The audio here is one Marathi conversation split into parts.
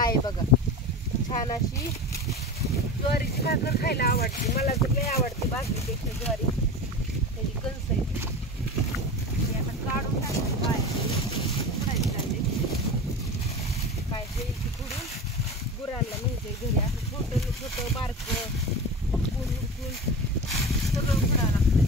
काय बघा, छान अशी ज्वारीची भाकर खायला आवडते. मला तर लय आवडते भाकरीपेक्षा ज्वारी. त्याची कणस आहे ती आता काढून टाकते बाहेर चालले. काय होईल ती खुडून गुरांना मिळते घरी. असं छोटं छोटं बारकं उडकून उडकून सगळं खुडावं लागतं.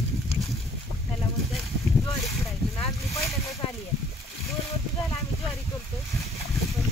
त्याला म्हणतात ज्वारी खुडायची. आज मी पहिल्यांदाच आली आहे. 2 वर्ष झालं आम्ही ज्वारी करतो. पण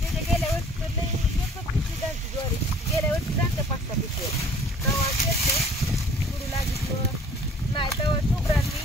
त्याच्या गेल्या वर्षी तर लई एकच पिशवी झाली ज्वारी. गेल्या वर्षी झालं 5-6 पिशव्या. तेव्हा केलं खुडू लागितलं नाही. तेव्हा शुभ्रांनी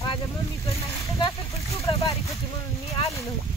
माझ्या मम्मीकडं नाही सगळं असेल पण शुभ्रा बारीक होती म्हणून मी आली नव्हती.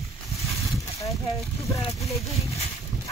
आता ह्या शुभ्राला तुला घरी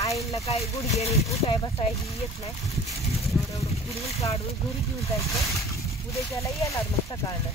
आईला काय गुडघ्याने उठाय बसाय ही येत नाही. एवढं खुडून काढून घरी घेऊन जायचं. उद्याच्याला येणार मग सकाळला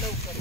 लवकर.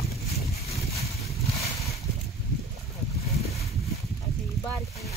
अशी बारकी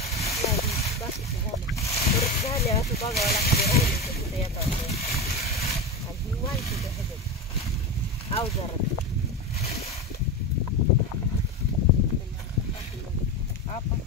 बाकीचं झालं परत झाले असं बघावं लागतं. राहिले तर कुठे येतात आणि ही माहिती त्या सगळं अवजारात आपण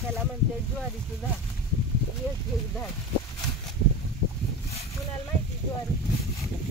त्याला म्हणते ज्वारीचं झाड. एक झाड कुणाला माहिती ज्वारी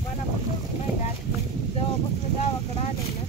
मला पण नव्हती माहिती. आधी पण जेव्हापासून गावाकडं आले ना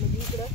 म्हणजे इकडं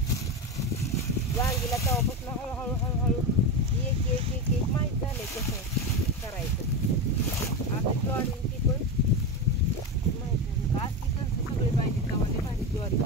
वांगीला तेव्हापासून हळूहळू हळूहळू एक एक एक एक माहीत झालंय कसं करायचं. आता ज्वारी ती पण माहीत झालं. आज ती कसं सगळे पाहिजे तेव्हा पाहिजे ज्वारी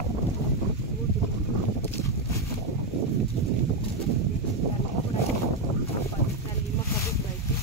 चालली मका बुजवायची.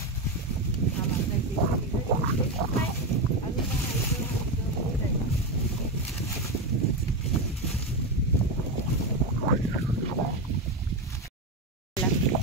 आम्हाला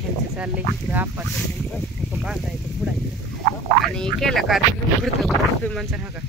त्यांचं चाललंय इकडे आपाचं बांधायचं फुडायचं आणि केला कार्यक्रम पुढतं म्हणचा हा का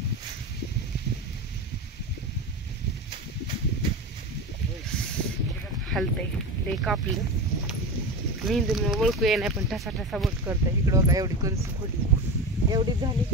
हलतंय लई कापलं. मेंदूमुळे ओळखू ये नाही पण ठसा ठसा बोट करतं. इकडं बघा एवढी कणस फुटली एवढी झाली.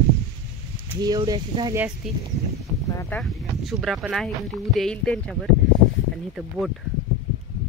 ही एवढी अशी झाली असती पण आता शुभ्रा पण आहे घरी. उद्या येईल त्यांच्यावर. आणि इथं बोट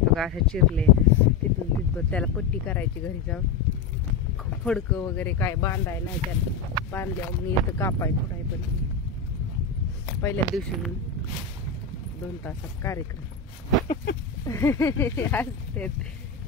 बघा असं चिरले तिथून तिथं त्याला पट्टी करायची घरी जाऊन. फडकं वगैरे काय बांधाय नाही त्याला. बांधल्यावर मी इथं कापाय थोडाय पण पहिल्या दिवशी 2 तासात कार्यक्रम असते.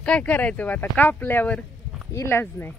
काय करायचं आता कापल्यावर इलाज नाही.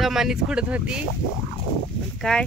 जमानीच खुडत होती पण काय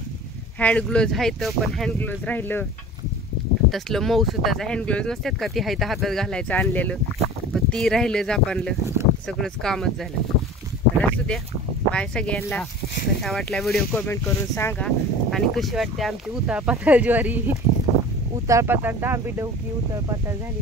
हँड ग्लोव्ज आहेत पण हँड ग्लोव्ज राहिलं तसलं मऊ सुताचं हँड ग्लोव्ज नसतात का ती हायतं हातात घालायचं आणलेलं पण ती राहिलं जापानलं. सगळंच कामच झालं. तर असू द्या. बाय सगळ्यांना. कसा वाटला व्हिडिओ कमेंट करून सांगा. आणि कशी वाटते आमची उताळ पाताळ ज्वारी. उताळ पाताळ डांबी डवकी उताळ पाताळ झाली.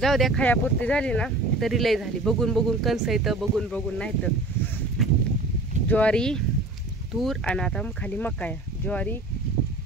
जाऊ द्या खायापुरती झाली ना तरी लय झाली. बघून बघून कणस येतं बघून बघून नाही तर ज्वारी तूर आणि आता खाली मकाया. ज्वारी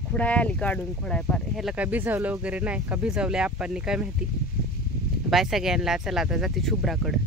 खुडाय आली काढून खुडाय पार. ह्याला काय भिजवलं वगैरे नाही का भिजवलंय आप्पांनी काय माहिती. बाय सगळ्यांना. चला आता जाते शुभ्राकडं.